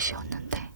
곳이었는데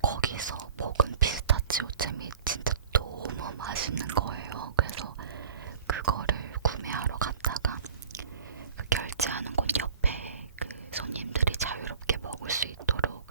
거기서 먹은 피스타치오 잼이 진짜 너무 맛있는 거예요. 그래서 그거를 구매하러 갔다가 그 결제하는 곳 옆에 그 손님들이 자유롭게 먹을 수 있도록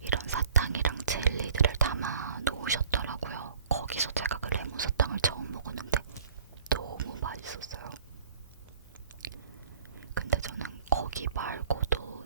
이런 사탕이랑 젤리들을 담아 놓으셨더라고요. 거기서 제가 그 레몬 사탕을 처음 먹었는데 너무 맛있었어요. 근데 저는 거기 말고도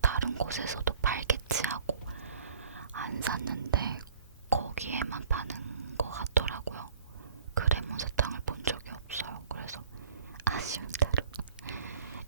다른 곳에서도 팔겠지 하고 안 샀는데 거기에만 파는 것 같더라고요. 그 레몬 사탕을 본 적이 없어요. 그래서 아쉬운 대로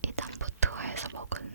이 당부투어에서 먹은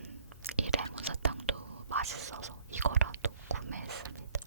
이 레몬 사탕도 맛있어서 이거라도 구매했습니다.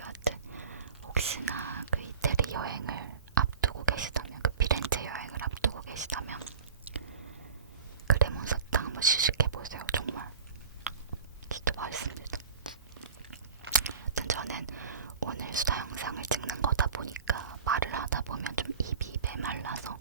여하튼 혹시나 그 이태리 여행을 앞두고 계시다면, 그 피렌체 여행을 앞두고 계시다면 그 레몬 사탕 한번 시식해보세요. 정말 진짜 맛있습니다. 여튼 저는 오늘 수다 영상을 찍는 거다 보니까 말을 하다 보면 좀 입이 메말라서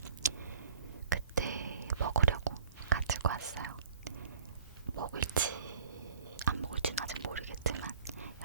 그때 먹으려고 가지고 왔어요. 먹을지 안 먹을지는 아직 모르겠지만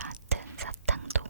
여하튼 사탕도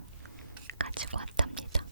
가지고 왔답니다.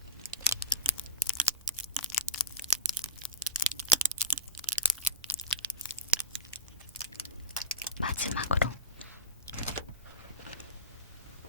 마지막으로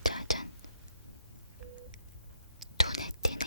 짜잔, 눈에 띄네.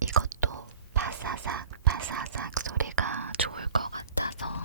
이것도 바사삭 바사삭 소리가 좋을 것 같아서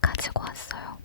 가지고 왔어요.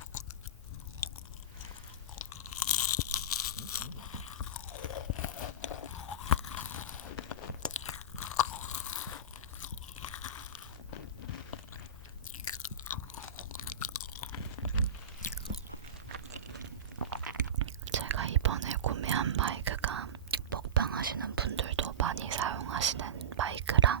제가 이번에 구매한 마이크가 먹방 하시는 분들도 많이 사용하시는 마이크라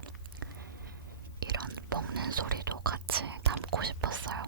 이런 먹는 소리도 같이 담고 싶었어요.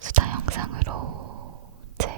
수다 영상으로 제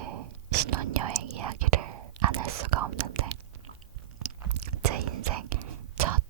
신혼여행 이야기를 안 할 수가 없는데 제 인생 첫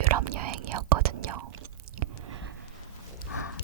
유럽 여행이었거든요.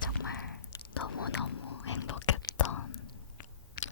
정말 너무너무 행복했던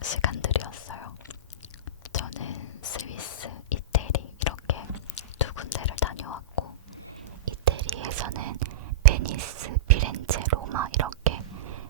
시간들이었어요. 저는 스위스, 이태리 이렇게 두 군데를 다녀왔고 이태리에서는 베니스, 피렌체, 로마 이렇게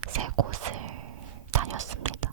세 곳을 다녔습니다.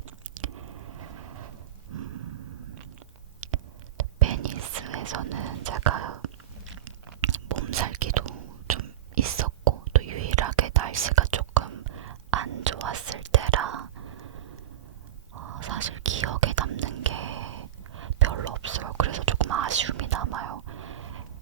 베니스에서는 제가 몸살기도 좀 있었고 또 유일하게 날씨가 조금 안 좋았을 때라 사실 기억에 남는 게 별로 없어요. 그래서 조금 아쉬움이 남아요.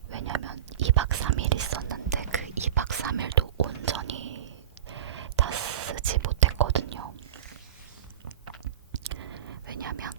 왜냐면 2박 3일 있었는데 그 2박 3일도 온전히 다 쓰지 못했거든요. 왜냐면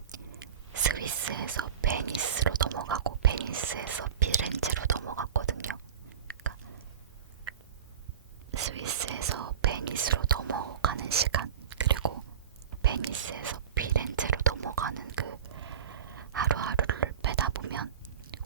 스위스에서 베니스로 넘어가고 베니스에서 피렌체로 넘어갔거든요. 그러니까 스위스에서 베니스로 넘어가는 시간 그리고 베니스에서 피렌체로 넘어가는 그 하루하루를 빼다 보면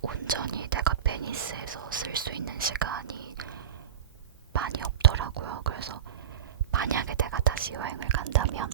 온전히 내가 베니스에서 쓸 수 있는 시간이 많이 없더라고요. 그래서 만약에 내가 다시 여행을 간다면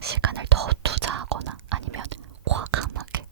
시간을 더 투자하거나 아니면 과감하게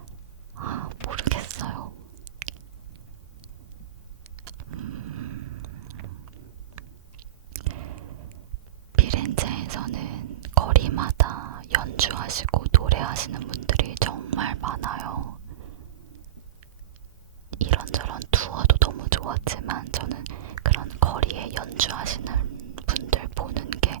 있지만 저는 그런 거리에 연주하시는 분들 보는 게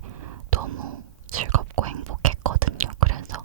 너무 즐겁고 행복했거든요. 그래서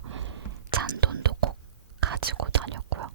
잔돈도 꼭 가지고 다녔고요.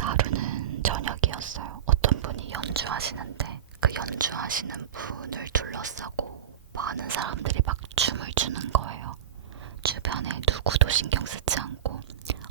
하루는 저녁이었어요. 어떤 분이 연주하시는데 그 연주하시는 분을 둘러싸고 많은 사람들이 막 춤을 추는 거예요. 주변에 누구도 신경 쓰지 않고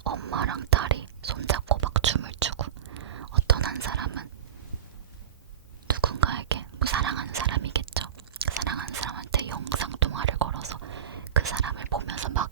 엄마랑 딸이 손잡고 막 춤을 추고 어떤 한 사람은 누군가에게 뭐 사랑하는 사람이겠죠. 사랑하는 사람한테 영상통화를 걸어서 그 사람을 보면서 막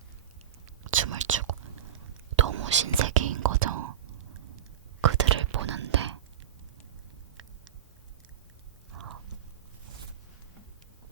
춤을 추고 너무 신세계인 거죠. 그들을 보는데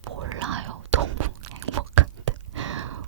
몰라요. 너무 행복한데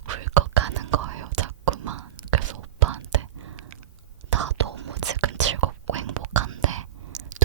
울컥하는 거예요. 자꾸만. 그래서 오빠한테 나 너무 지금 즐겁고 행복한데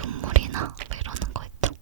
눈물이 나. 뭐 이러는 거 있죠.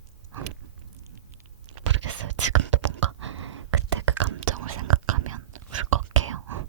모르겠어요. 지금도 뭔가 그때 그 감정을 생각하면 울컥해요.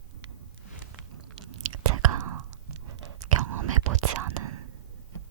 제가 경험해보지 않은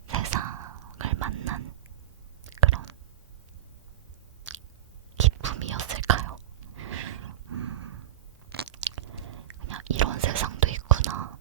세상을 만난 그런 기쁨이었을까요? 그냥 이런 세상도 있구나.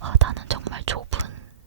아, 나는 정말 좁은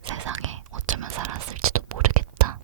세상에 어쩌면 살았을지도 모르겠다.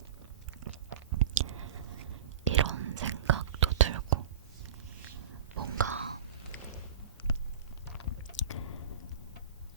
이런 생각도 들고 뭔가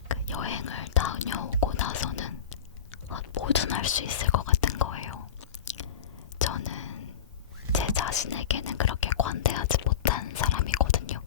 그 여행을 다녀오고 나서는 뭐든 할 수 있을 것 같은 거예요. 저는 제 자신에게는 그렇게 관대하지 못한 사람이거든요.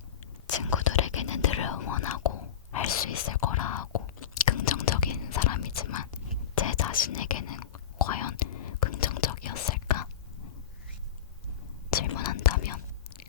친구들에게는 늘 응원하고 할 수 있을 거라 하고 긍정적인 사람이지만 제 자신에게는 과연 긍정적이었을까? 질문한다면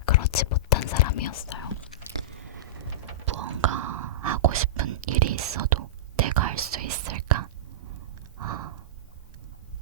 그렇지 못한 사람이었어요. 무언가 하고 싶은 일이 있어도 내가 할 수 있을까?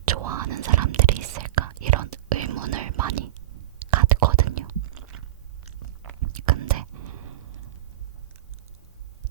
좋아하는 사람들이 있을까? 이런 의문을 많이 갖거든요. 근데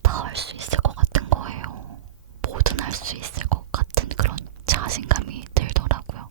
다 할 수 있을 것 같은 거예요. 뭐든 할 수 있을 것 같은 그런 자신감이 들더라고요.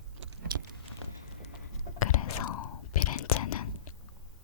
그래서 피렌체는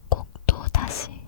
꼭 또 다시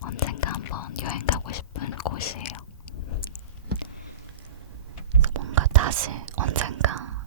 언젠가 한번 여행 가고 싶은 곳이에요. 그래서 뭔가 다시 언젠가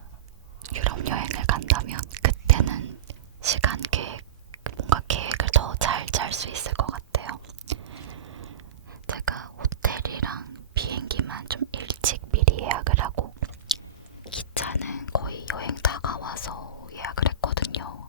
유럽 여행을 간다면 그때는 시간 계획, 뭔가 계획을 더 잘 짤 수 있을 것 같아요. 제가 호텔이랑 비행기만 좀 일찍 미리 예약을 하고 기차는 거의 여행 다가와서 예약을 했거든요.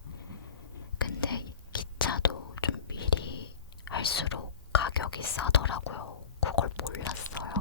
근데 기차도 좀 미리 할수록 가격이 싸더라고요. 그걸 몰랐어요.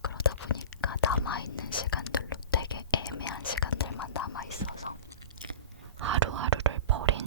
그러다 보니까 남아있는 시간들로 되게 애매한 시간들만 남아있어서 하루하루를 버린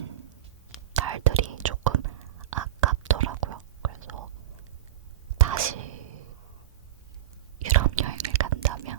날들이 조금 아깝더라고요. 그래서 다시 유럽 여행을 간다면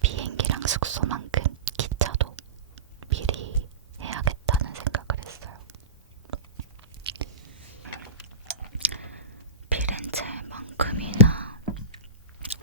비행기랑 숙소만큼 기차도 미리 해야겠다는 생각을 했어요. 피렌체만큼이나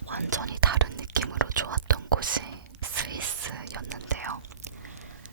완전히 다른 느낌으로 좋았던 곳이 스위스였는데요.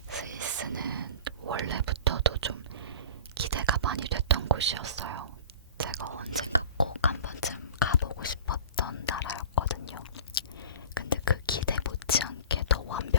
스위스는 원래부터도 좀 기대가 많이 됐던 곳이었어요. 제가 언젠가 꼭 한 번쯤 가보고 싶었던 나라였거든요. 근데 그 기대 못지않게 더 완벽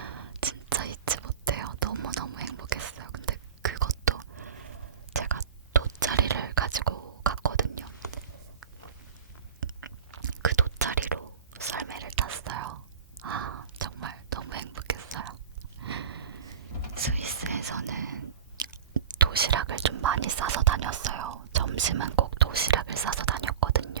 싸서 다녔거든요.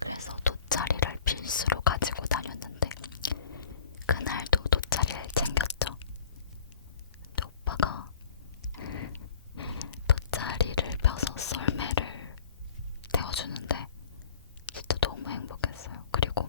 그래서 돗자리를 필수로 가지고 다녔는데 그날도 돗자리를 챙겼죠. 근데 오빠가 돗자리를 펴서 썰매를 태워주는데 진짜 너무 행복했어요. 그리고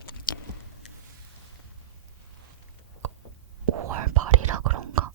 5월 말이라 그런가?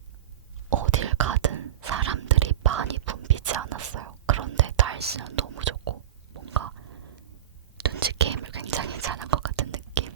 어딜 가든 사람들이 많이 붐비지 않았어요. 그런데 날씨는 너무 좋고 뭔가 눈치 게임을 굉장히 잘한 것 같은 느낌.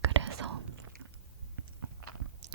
그래서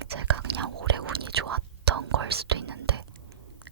제가 그냥 올해 운이 좋았던 걸 수도 있는데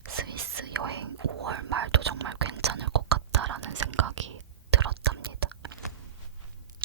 스위스 여행 5월 말도 정말 괜찮을 것 같다라는 생각이 들었답니다.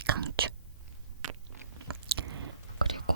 강추. 그리고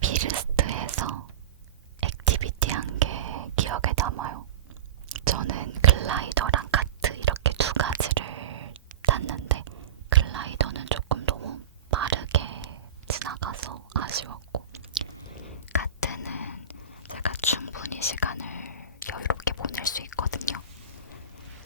피르스트에서 액티비티 한 게 기억에 남아요. 저는 글라이더랑 카트 이렇게 두 가지를 탔는데 글라이더는 조금 너무 빠르게 지나가서 아쉬웠고 카트는 제가 충분히 시간을 여유롭게 보낼 수 있거든요.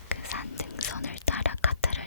그 산등선을 따라 카트를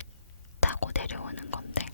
타고 내려오는 건데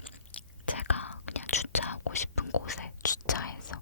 제가 그냥 주차하고 싶은 곳에 주차해서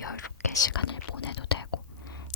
여유롭게 시간을 보내도 되고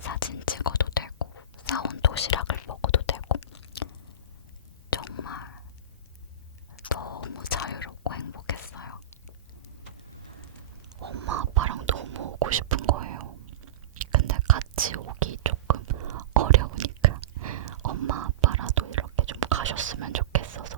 사진 찍어도 되고 사온 도시락을 먹어도 되고 정말 너무 자유롭고 행복했어요. 엄마 아빠랑 너무 오고 싶은 거예요. 근데 같이 오기 조금 어려우니까 엄마 아빠라도 이렇게 좀 가셨으면 좋겠어서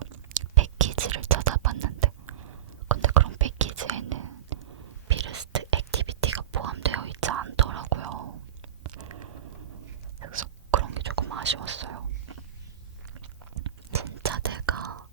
패키지를 찾아봤는데 근데 그런 패키지에는 피르스트 액티비티가 포함되어 있지 않더라고요. 그래서 그런 게 조금 아쉬웠어요. 진짜 내가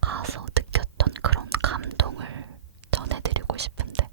가서 느꼈던 그런 감동을 전해드리고 싶은데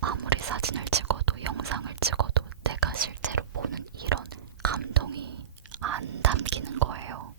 아무리 사진을 찍어도 영상을 찍어도 내가 실제로 보는 이런 감동이 안 담기는 거예요.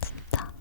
진짜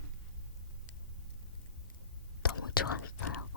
너무 좋았어요.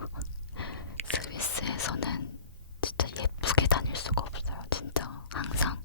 스위스에서는 진짜 예쁘게 다닐 수가 없어요. 진짜 항상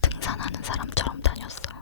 등산하는 사람처럼 다녔어요.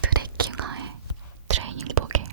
트레킹화에 트레이닝복에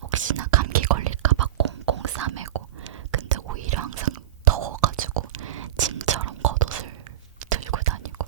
혹시나 감기 걸릴까봐 꽁꽁 싸매고 근데 오히려 항상 더워가지고 짐처럼 겉옷을 들고 다니고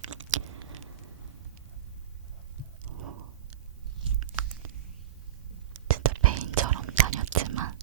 진짜 페인처럼 다녔지만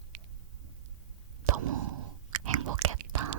너무 행복했다.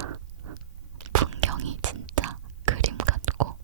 풍경이 진짜 그림 같고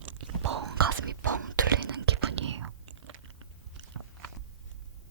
가슴이 뻥 뚫리는 기분이에요.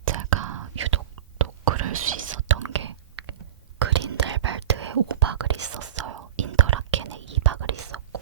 제가 유독 노크를 수 있었던 게 그린델발트에 5박을 있었어요. 인터라켄에 2박을 있었고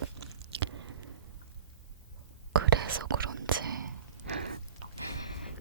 그래서 그런지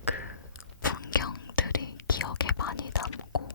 그 풍경들이 기억에 많이 남고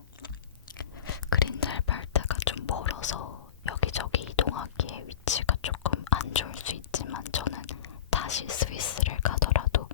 그린델발트가 좀 멀어서 여기저기 이동하기에 위치가 조금 안 좋을 수 있지만 저는 다시 스위스를 가더라도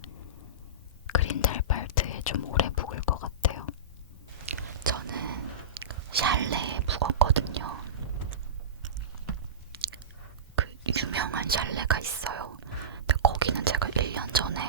그린델발트에 좀 오래 묵을 것 같아요. 저는 샬레에 묵었거든요. 그 유명한 샬레가 있어요. 근데 거기는 제가 1년 전에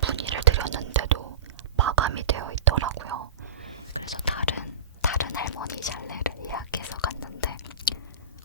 문의를 드렸는데도 마감이 되어 있더라고요. 그래서 다른 할머니 샬레를 예약해서 갔는데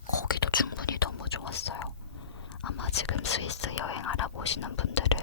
거기도 충분히 너무 좋았어요. 아마 지금 스위스 여행 알아보시는 분들은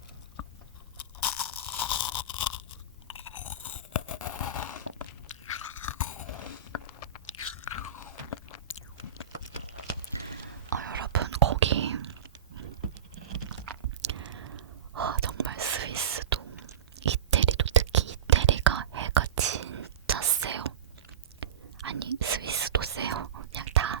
아니 스위스도 세요. 그냥 다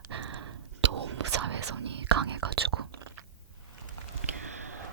너무 자외선이 강해가지고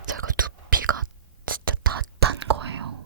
제가 두피가 진짜 다 탄 거예요.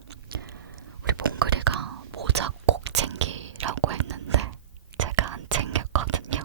우리 몽글이가 모자 꼭 챙기라고 했는데 제가 안 챙겼거든요.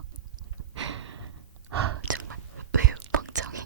정말 의욕방정이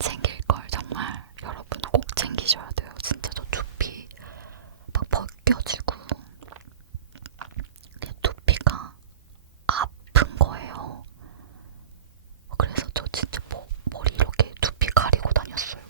챙길 걸 정말 여러분 꼭 챙기셔야 돼요. 진짜 저 두피 막 벗겨지고 두피가 아픈 거예요. 그래서 저 진짜 머리 이렇게 두피 가리고 다녔어요.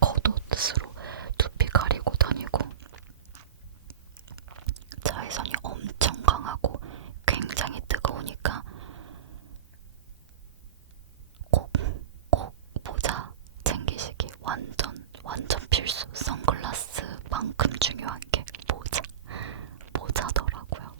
겉옷으로 두피 가리고 다니고 자외선이 엄청 강하고 굉장히 뜨거우니까 꼭 모자 챙기시기 완전 필수. 선글라스만큼 중요한 게 모자더라고요.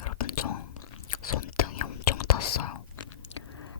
여러분 저 손등이 엄청 탔어요.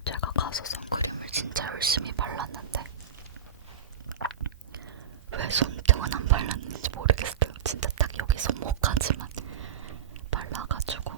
제가 가서 선크림을 진짜 열심히 발랐는데 왜 손등은 안 발랐는지 모르겠어요. 진짜 딱 여기 손목까지만 발라가지고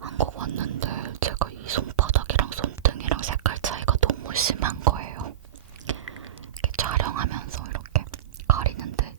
한국 왔는데 제가 이 손바닥이랑 손등이랑 색깔 차이가 너무 심한 거예요. 이렇게 촬영하면서 이렇게 가리는데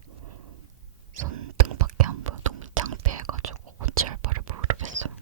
손등밖에 안 보여. 너무 창피해가지고 어찌할 바를 모르겠어요.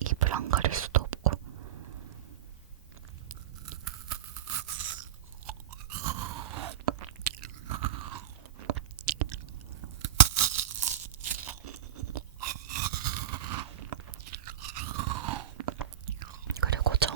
입을 안 가릴 수도 없고. 그리고 저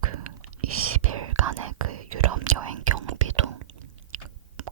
그 20일간의 그 유럽 여행 경비도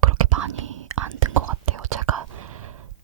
그렇게 많이 안 든 것 같아요. 제가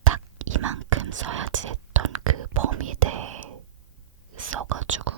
딱 이만큼 써야지 했던 그 범위 내에 써가지고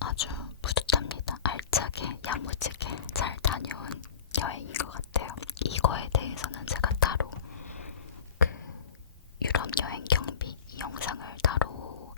아주 뿌듯합니다. 알차게 야무지게 잘 다녀온 여행인 것 같아요. 이거에 대해서는 제가 따로 그 유럽 여행 경비 이 영상을 따로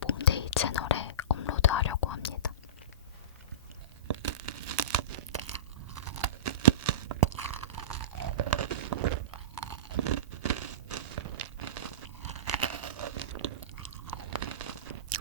몽데이 채널에 업로드하려고 합니다.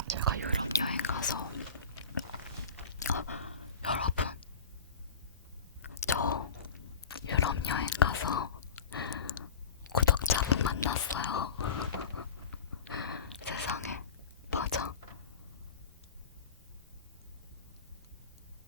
제가 유럽 여행 가서 여러분 저 유럽 여행 가서 구독자분 만났어요. 세상에 맞아.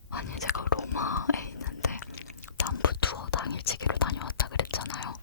아니 제가 로마에 있는데 남부 투어 당일치기로 다녀왔다 그랬잖아요.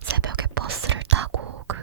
새벽에 버스를 타고 그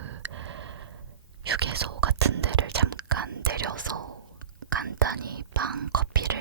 휴게소 같은 데를 잠깐 내려서 간단히 빵, 커피를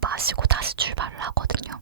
마시고 다시 출발을 하거든요.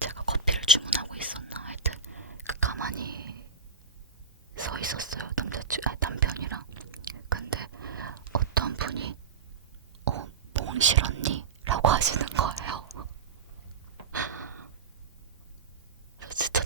제가 커피를 주문하고 있었나 하여튼 가만히 서 있었어요. 남편이랑. 근데 어떤 분이 몽실 언니? 라고 하시는 거예요. 진짜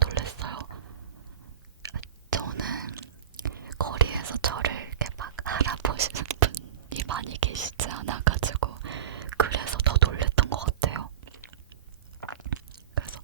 놀랐어요. 저는 거리에서 저를 이렇게 막 알아보시는 분이 많이 계시지 않아가지고 그래서 더 놀랬던 것 같아요. 그래서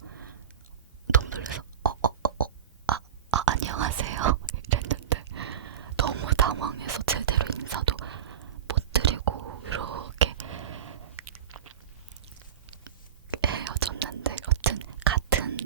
너무 놀라서 안녕하세요 이랬는데 너무 당황해서 제대로 인사도 못 드리고 이렇게 헤어졌는데 여튼 같은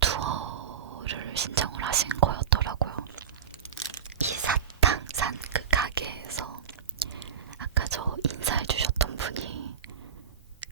투어를 신청을 하신 거였더라고요. 이 사탕 산 그 가게에서 아까 저 인사해 주셨던 분이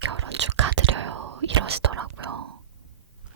결혼 축하드려요 이러시더라고요.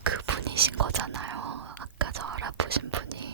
그분이신 거잖아요. 아까 저 알아보신 분이.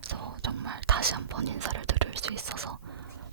그래서 정말 다시 한번 인사를 드릴 수 있어서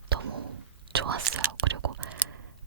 너무 좋았어요. 그리고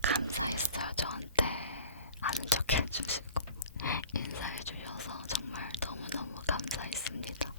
감사했어요. 저한테 아는 척 해주시고 인사해주셔서 정말 너무너무 감사했습니다.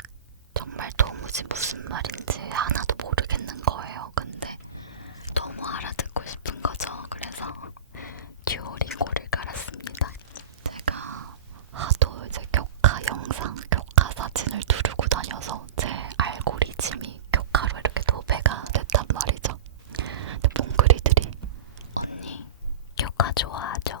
격하 좋아하죠?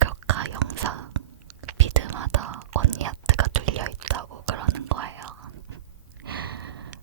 격하 영상 비드마다 언니 하트가 뚫려있다고 그러는 거예요.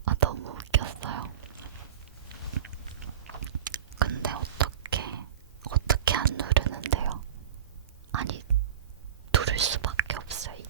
아, 너무 웃겼어요. 근데 어떻게 안 누르는데요? 아니, 누를 수밖에 없어요. 이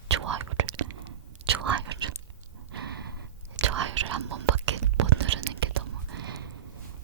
좋아요를 한 번밖에 못 누르는 게 너무,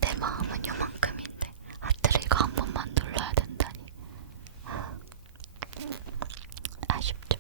내 마음은 요만큼인데 하트를 이거 한 번만 눌러야 된다니. 아쉽죠.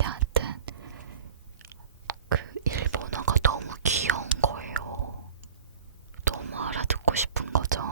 여하튼 그 일본어가 너무 귀여운 거예요. 너무 알아듣고 싶은 거죠.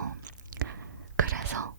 그래서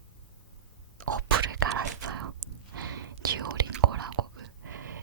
어플을 깔았어요. 듀오링고라고 그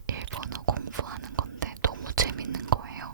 일본어 공부하는 건데 너무 재밌는 거예요.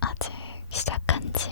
아직 시작한 지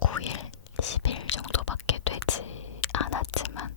9일, 10일 정도밖에 되지 않았지만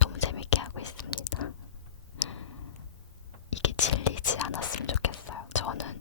너무 재밌게 하고 있습니다. 이게 질리지 않았으면 좋겠어요. 저는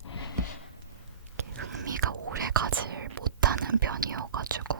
흥미가 오래 가질 못하는 편이어가지고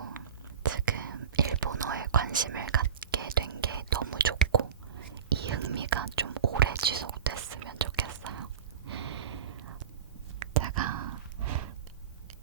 지금 일본어에 관심을 갖게 된 게 너무 좋고 이 흥미가 좀 오래 지속됐으면 좋겠어요. 제가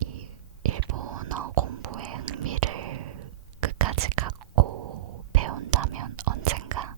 이 일본어 공부에 흥미를 끝까지 갖고 배운다면 언젠가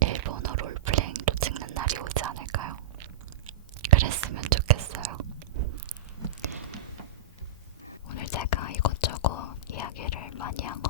일본어 롤플레잉도 찍는 날이 오지 않을까요? 그랬으면 좋겠어요. 오늘 제가 이것저것 이야기를 많이 한 것